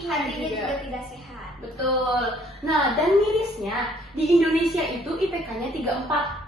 hatinya juga tidak sehat. Betul. Nah, dan mirisnya di Indonesia itu IPK-nya 34.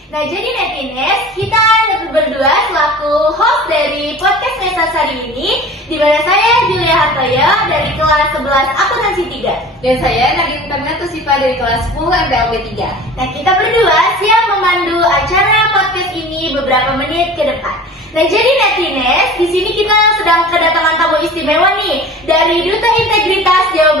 Nah, jadi Netines, kita berdua selaku host dari podcast Nesas hari ini, di mana saya Julia Hartoyo dari kelas 11 Akuntansi 3 dan saya Nadine Tamina Tusipa dari kelas 10 MPLB 3. Nah, kita berdua siap memandu acara podcast ini beberapa menit ke depan. Nah, jadi Netines, di sini kita sedang kedatangan tamu istimewa nih dari Duta Integritas Jawa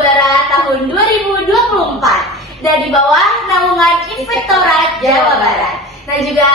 Barat tahun 2024 dan di bawah naungan Inspektorat Jawa Barat. Nah, juga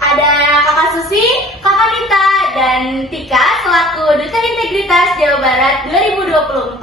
ada Kakak Susi, Kakak Nita, dan Tika selaku Duta Integritas Jawa Barat 2024.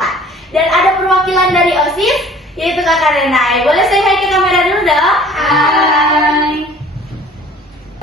Dan ada perwakilan dari OSIS, yaitu Kakak Renai. Boleh saya hai ke kamera dulu dong? Hai.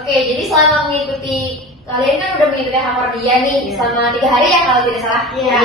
Oke, jadi selama mengikuti, kalian kan udah mengikuti Hakordia nih selama 3 hari ya kalau tidak salah. Iya.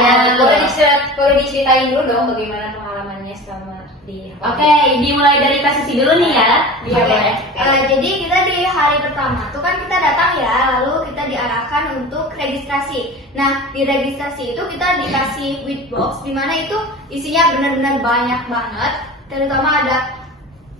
Boleh diceritain dulu dong bagaimana pengalamannya selama di Hakordia. Oke, dimulai dari Kak Susi dulu nih ya. Iya, boleh. Jadi kita di hari pertama tuh kan kita datang ya, lalu kita diarahkan untuk registrasi. Nah, di registrasi itu kita dikasih with box, di mana itu isinya benar-benar banyak banget. Terutama ada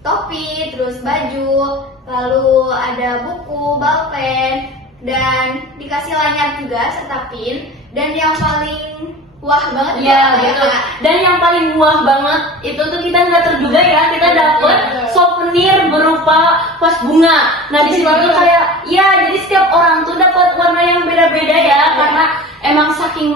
topi, terus baju, lalu ada buku, balpen, dan dikasih lanyard juga serta pin. Dan yang paling wah banget Iya, apa ya, betul. Kak? Dan yang paling wah banget itu tuh kita nggak terduga ya, kita dapet souvenir berupa vas bunga. Nah, di situ tuh kayak, ya jadi setiap orang tuh dapat warna yang beda-beda ya, karena emang saking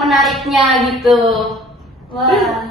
menariknya gitu. Wah.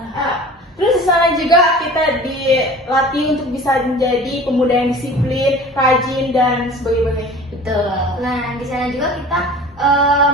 Terus di sana juga kita dilatih untuk bisa menjadi pemuda yang disiplin, rajin dan sebagainya. Betul. Nah, di sana juga kita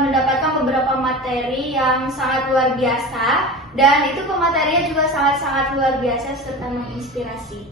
mendapatkan beberapa materi yang sangat luar biasa, dan itu pematerinya juga sangat-sangat luar biasa serta menginspirasi.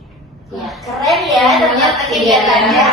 Ya. Keren ya ternyata kegiatannya.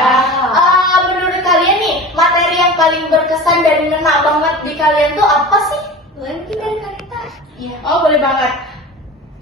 Menurut kalian nih, materi yang paling berkesan dan ngena banget di kalian tuh apa sih? Boleh mungkin dari Kalita? Iya. Oh, boleh banget.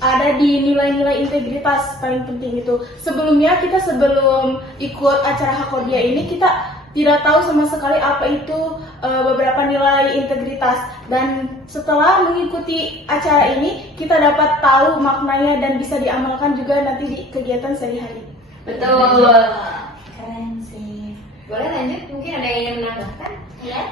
Ada di nilai-nilai integritas paling penting itu. Sebelumnya sebelum ikut acara Hakordia ini kita tidak tahu sama sekali apa itu beberapa nilai integritas, dan setelah mengikuti acara ini kita dapat tahu maknanya dan bisa diamalkan juga nanti di kegiatan sehari-hari. Betul. Keren sih. Boleh lanjut? Mungkin ada yang ingin menambahkan? Iya.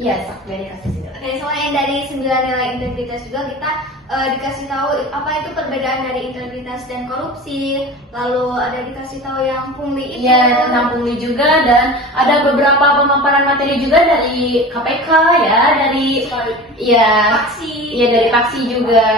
Iya, dari kasus itu. Oke, selain dari 9 nilai integritas juga kita dikasih tahu apa itu perbedaan dari integritas dan korupsi. Lalu ada dikasih tahu yang pungli itu. Iya, tentang pungli juga, dan ada beberapa pemaparan materi juga dari KPK ya, dari Paksi. Iya, dari Paksi juga.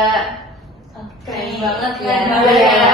Keren banget ya. Iya.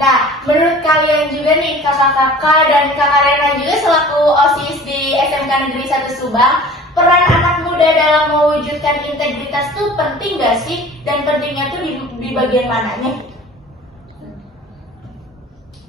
Nah, menurut kalian juga nih kakak-kakak dan kakak Rena juga selaku OSIS di SMK Negeri 1 Subang, peran anak muda dalam mewujudkan integritas tuh penting gak sih? Dan pentingnya tuh di bagian mananya?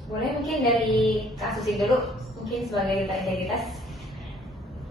Boleh mungkin dari kasus itu dulu, mungkin sebagai duta integritas.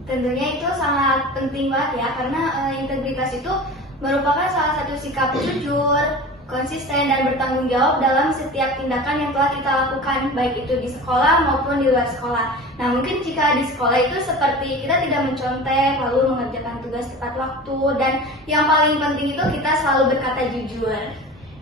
Tentunya itu sangat penting banget ya, karena integritas itu merupakan salah satu sikap jujur, konsisten, dan bertanggung jawab dalam setiap tindakan yang telah kita lakukan, baik itu di sekolah maupun di luar sekolah. Nah, mungkin jika di sekolah itu seperti kita tidak mencontek, lalu mengerjakan tugas tepat waktu, dan yang paling penting itu kita selalu berkata jujur.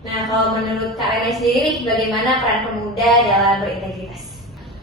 Nah, kalau menurut Kak Rene sendiri, bagaimana peran pemuda dalam berintegritas?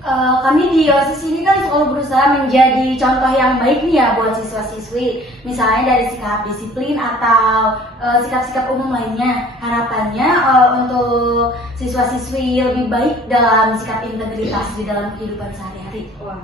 Kami di OSIS ini kan selalu berusaha menjadi contoh yang baik nih ya buat siswa-siswi. Misalnya dari sikap disiplin atau sikap-sikap umum lainnya. Harapannya untuk siswa-siswi lebih baik dalam sikap integritas di dalam kehidupan sehari-hari. Wow.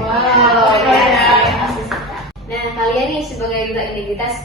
Nah, Nah, kalian nih sebagai duta integritas,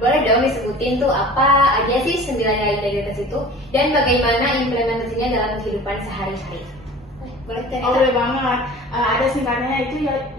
boleh dong disebutin tuh apa aja sih 9 nilai integritas itu dan bagaimana implementasinya dalam kehidupan sehari-hari? Boleh cerita? Oh, boleh banget. Ada singkatnya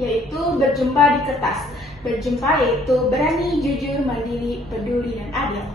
yaitu berjumpa di kertas. Berjumpa yaitu berani, jujur, mandiri, peduli, dan adil.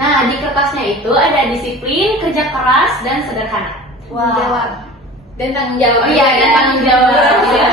Nah, di kertasnya itu ada disiplin, kerja keras, dan sederhana. Jawab. Dan tanggung jawab. Iya, dan tanggung jawab. Iya.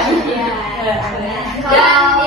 Dan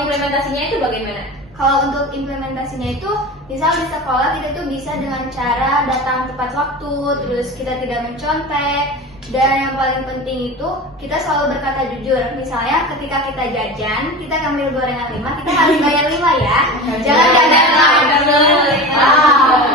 implementasinya itu bagaimana? Kalau untuk implementasinya itu, misal di sekolah kita tuh bisa dengan cara datang tepat waktu, terus kita tidak mencontek, dan yang paling penting itu kita selalu berkata jujur. Misalnya ketika kita jajan, kita ngambil gorengan 5, kita harus bayar 5 ya. Jangan jajan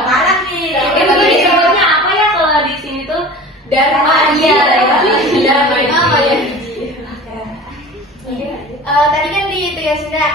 Parah nih. Itu disebutnya apa ya kalau di sini tuh? Dharma. Iya, Dharma ya. Tadi kan di itu ya Sinda,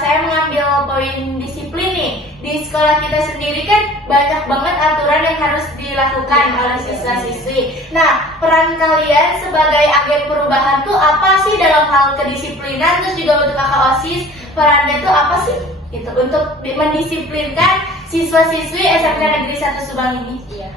saya mengambil poin disiplin nih. Di sekolah kita sendiri kan banyak banget aturan yang harus dilakukan oleh siswa-siswi. Nah, peran kalian sebagai agen perubahan tuh apa sih dalam hal kedisiplinan? Terus juga untuk kakak OSIS, perannya tuh apa sih? Gitu, untuk mendisiplinkan siswa-siswi SMP Negeri 1 Subang ini. Iya.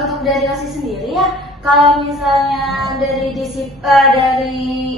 Untuk dari OSIS sendiri ya, kalau misalnya dari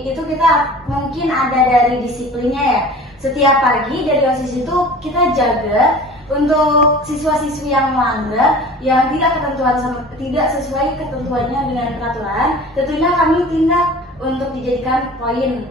itu kita mungkin ada dari disiplinnya ya. Setiap pagi dari OSIS itu kita jaga untuk siswa-siswi yang melanggar, yang tidak sesuai ketentuannya dengan peraturan, tentunya kami tindak untuk dijadikan poin.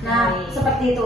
Nah, seperti itu.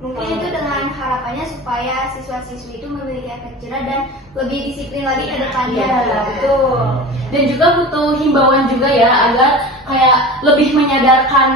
Mungkin itu dengan harapannya supaya siswa-siswi itu memiliki efek jerah dan lebih disiplin lagi ke depannya. Iya, betul. Dan juga butuh himbauan juga ya agar kayak lebih menyadarkan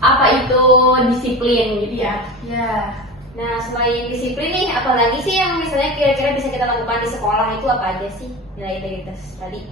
apa itu disiplin gitu ya. Ya. Nah, selain disiplin nih, apalagi sih yang misalnya kira-kira bisa kita lakukan di sekolah itu apa aja sih nilai integritas tadi?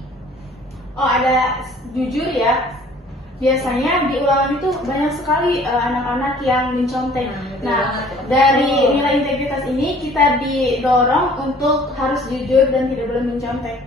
Oh, ada jujur ya. Biasanya di ulangan itu banyak sekali anak-anak yang mencontek. Nah, dari nilai integritas ini kita didorong untuk harus jujur dan tidak boleh mencontek.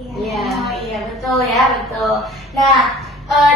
Iya, iya betul ya, betul. Nah,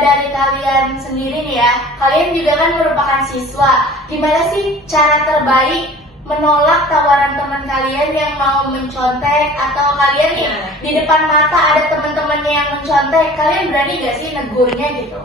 dari kalian sendiri nih ya, kalian juga kan merupakan siswa. Gimana sih cara terbaik menolak tawaran teman kalian yang mau mencontek, atau kalian nih di depan mata ada teman-temannya yang mencontek, kalian berani gak sih negurnya gitu?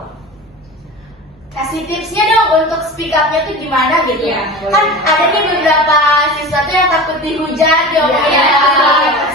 Kasih tipsnya dong untuk speak up-nya tuh gimana gitu ya. Kan ada nih beberapa siswa tuh yang takut dihujat, diomongin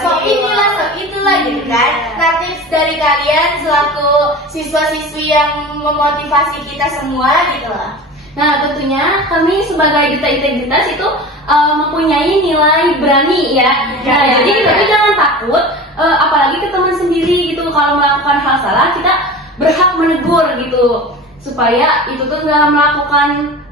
sok inilah, sok itulah gitu kan. Nah, tips dari kalian selaku siswa-siswi yang memotivasi kita semua gitu loh. Nah, tentunya kami sebagai duta integritas itu mempunyai nilai berani ya. Nah, jadi kita jangan takut, apalagi ke teman sendiri gitu. Kalau melakukan hal salah, kita berhak menegur gitu, supaya itu tuh nggak melakukan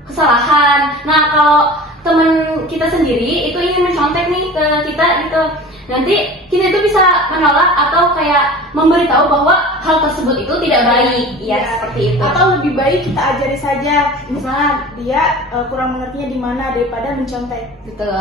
kesalahan. Nah, kalau teman kita sendiri itu ingin mencontek nih ke kita gitu, nanti kita itu bisa menolak atau kayak memberitahu bahwa hal tersebut itu tidak baik ya, seperti itu. Atau lebih baik kita ajari saja, misalnya dia kurang mengertinya di mana daripada mencontek. Betul.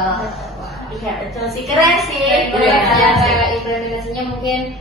Iya betul sih, keren sih. Cara implementasinya mungkin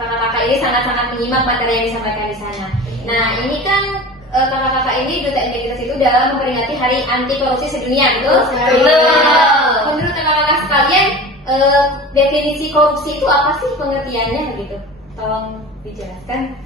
kakak-kakak ini sangat-sangat menyimak materi yang disampaikan di sana. Nah, ini kan kakak-kakak ini duta integritas itu dalam memperingati Hari Anti Korupsi Sedunia, betul? Betul. Menurut kakak-kakak sekalian, definisi korupsi itu apa sih, pengertiannya begitu? Tolong dijelaskan.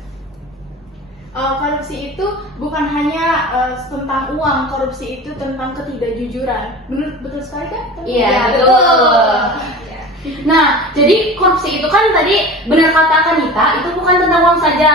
Korupsi itu bukan hanya tentang uang, korupsi itu tentang ketidakjujuran. Betul sekali kan? Iya, betul. Nah, jadi korupsi itu kan tadi benar kata Kanita, itu bukan tentang uang saja.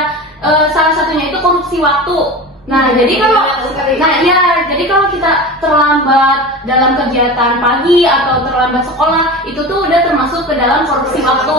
Salah satunya itu korupsi waktu. Nah, jadi kalau kita terlambat dalam kegiatan pagi atau terlambat sekolah, itu tuh udah termasuk ke dalam korupsi waktu.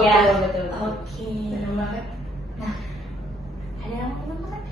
Iya, betul. Oke. Nah, ada yang mau ngomong kan?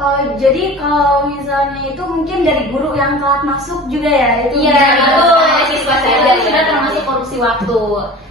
Kalau misalnya itu mungkin dari guru yang telat masuk juga ya itu. Iya, betul. Siswa Itu saja sudah termasuk korupsi waktu.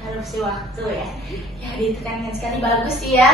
Korupsi waktu ya. Ya ditekankan sekali, bagus sih ya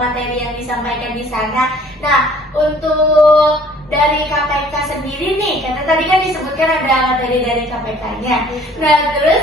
materi yang disampaikan di sana. Nah, untuk dari KPK sendiri nih, karena tadi kan disebutkan ada materi dari KPK-nya. Nah, terus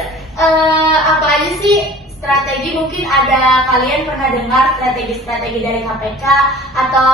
apa aja sih strategi, mungkin ada kalian pernah dengar strategi-strategi dari KPK atau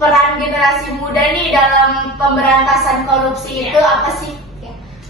peran generasi muda nih dalam pemberantasan korupsi itu apa sih?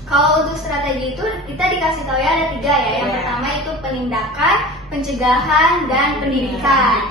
Kalau untuk strategi itu kita dikasih tahu ya ada 3 ya. Yang pertama itu penindakan, pencegahan, dan pendidikan.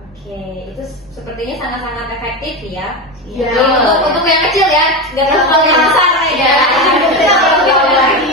Oke, itu sepertinya sangat-sangat efektif ya. Iya. Untuk yang kecil ya, nggak terlalu yang besar ya.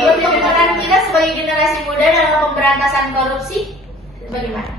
Untuk peran kita sebagai generasi muda dalam pemberantasan korupsi bagaimana?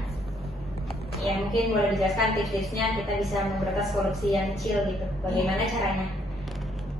Ya mungkin boleh dijelaskan tips-tipsnya kita bisa memberantas korupsi yang kecil gitu. Bagaimana caranya?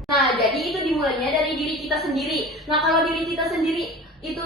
Nah, jadi itu dimulainya dari diri kita sendiri. Nah, kalau diri kita sendiri itu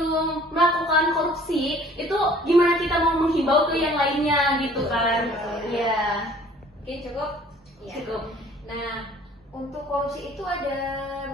melakukan korupsi, itu gimana kita mau menghimbau ke yang lainnya gitu kan? Iya. Oke, cukup? Ya. Cukup. Nah, untuk korupsi itu ada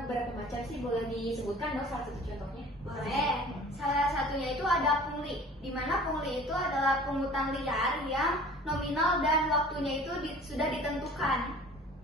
beberapa macam sih, boleh disebutkan dong salah satu contohnya? Boleh. Salah satunya itu ada pungli, di mana pungli itu adalah pungutan liar yang nominal dan waktunya itu sudah ditentukan.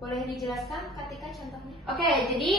Boleh dijelaskan ketika contohnya? Oke, jadi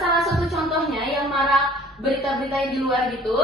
salah satu contohnya yang marak berita-berita di luar gitu.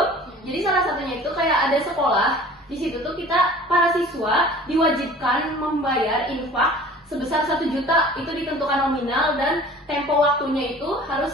Jadi salah satunya itu kayak ada sekolah, di situ tuh kita para siswa diwajibkan membayar infak sebesar 1 juta, itu ditentukan nominal dan tempo waktunya itu harus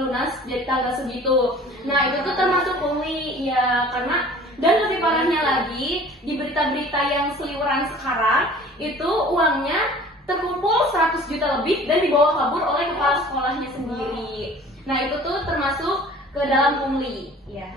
lunas jadi tanggal segitu. Nah, itu tuh termasuk pungli ya, karena dan lebih parahnya lagi di berita-berita yang seliweran sekarang itu uangnya terkumpul 100 juta lebih dan dibawa kabur oleh kepala sekolahnya sendiri. Nah, itu tuh termasuk ke dalam pungli. Ya.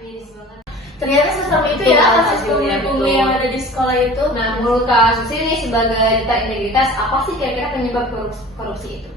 Ternyata seserem itu ya kasus pungli yang ada di sekolah itu. Nah, menurut Kak Susi ini sebagai duta integritas, apa sih kira-kira penyebab korupsi itu?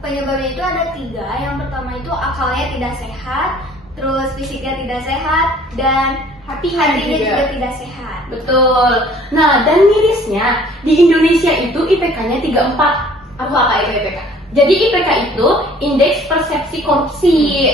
Penyebabnya itu ada 3. Yang pertama itu akalnya tidak sehat, terus fisiknya tidak sehat, dan hatinya juga tidak sehat. Betul. Nah, dan mirisnya di Indonesia itu IPK-nya 34. Apa itu IPK? Jadi IPK itu indeks persepsi korupsi.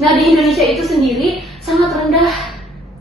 Nah, di Indonesia itu sendiri sangat rendah,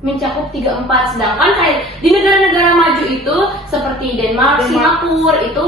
mencakup 34. Sedangkan kayak di negara-negara maju itu seperti Denmark, Singapura itu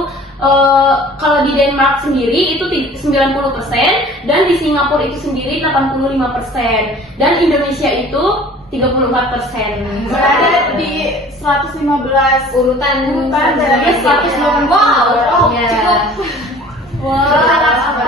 kalau di Denmark sendiri itu 90% dan di Singapura itu sendiri 85% dan Indonesia itu 34%. Berada di 115 Urutan dari 120. Wow, Ya. cukup.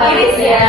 Miris ya.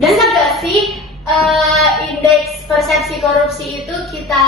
Dan juga sih indeks persepsi korupsi itu kita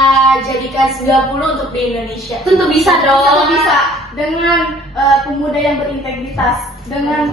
jadikan 90 untuk di Indonesia. Tentu bisa dong. Kalau bisa dengan pemuda yang berintegritas, dengan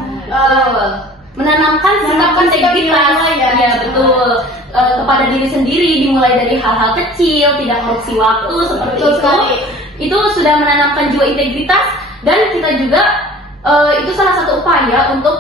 menanamkan sikap integritas ya betul kepada diri sendiri, dimulai dari hal-hal kecil, tidak korupsi waktu seperti Betul itu. sekali. Itu sudah menanamkan jiwa integritas dan kita juga itu salah satu upaya untuk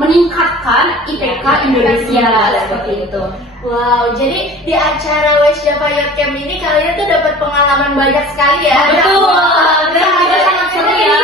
meningkatkan IPK Indonesia seperti itu. Wow, jadi di acara West Java Youth Camp ini kalian tuh dapat pengalaman banyak sekali ya. Betul. Dan juga sangat seru ya.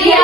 Iya.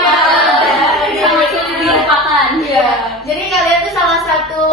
Sangat sulit dilupakan. Iya. Jadi kalian tuh salah satu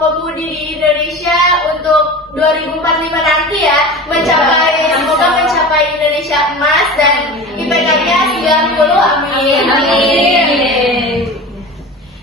pemudi di Indonesia untuk 2045 nanti ya, semoga mencapai Indonesia emas dan IPK-nya 90. Amin. Amin.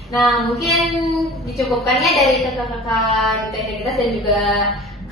Nah, mungkin dicukupkannya dari kakak-kakak duta integritas dan juga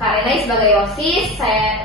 Kak Renai sebagai OSIS.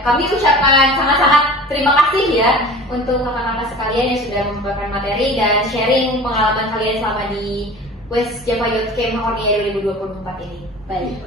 Kami ucapkan sangat-sangat terima kasih ya untuk kakak-kakak sekalian yang sudah membawakan materi dan sharing pengalaman kalian selama di West Java Youth Camp Hornia 2024 ini. Baik.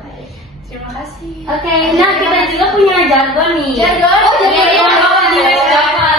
Terima kasih. Oke, nah kita juga punya jargon nih. Jargon? Oh, jargon Jargon. di West Java.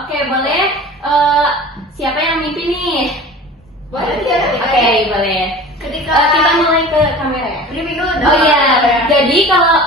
Oke, boleh. Siapa yang mimpin nih? Boleh. Oke, boleh. Ketika Kita mulai ke kamera ya. briefing dulu. Oh iya, jadi kalau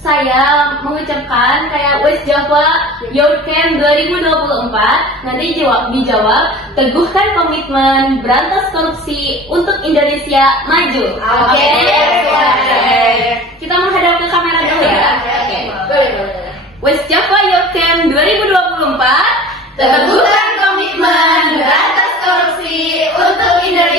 saya mengucapkan kayak West Java Youth Camp 2024 nanti dijawab teguhkan komitmen berantas korupsi untuk Indonesia maju. Oke. Kita menghadap ke kamera dulu ya. Oke. Boleh. West Java Youth Camp 2024 teguhkan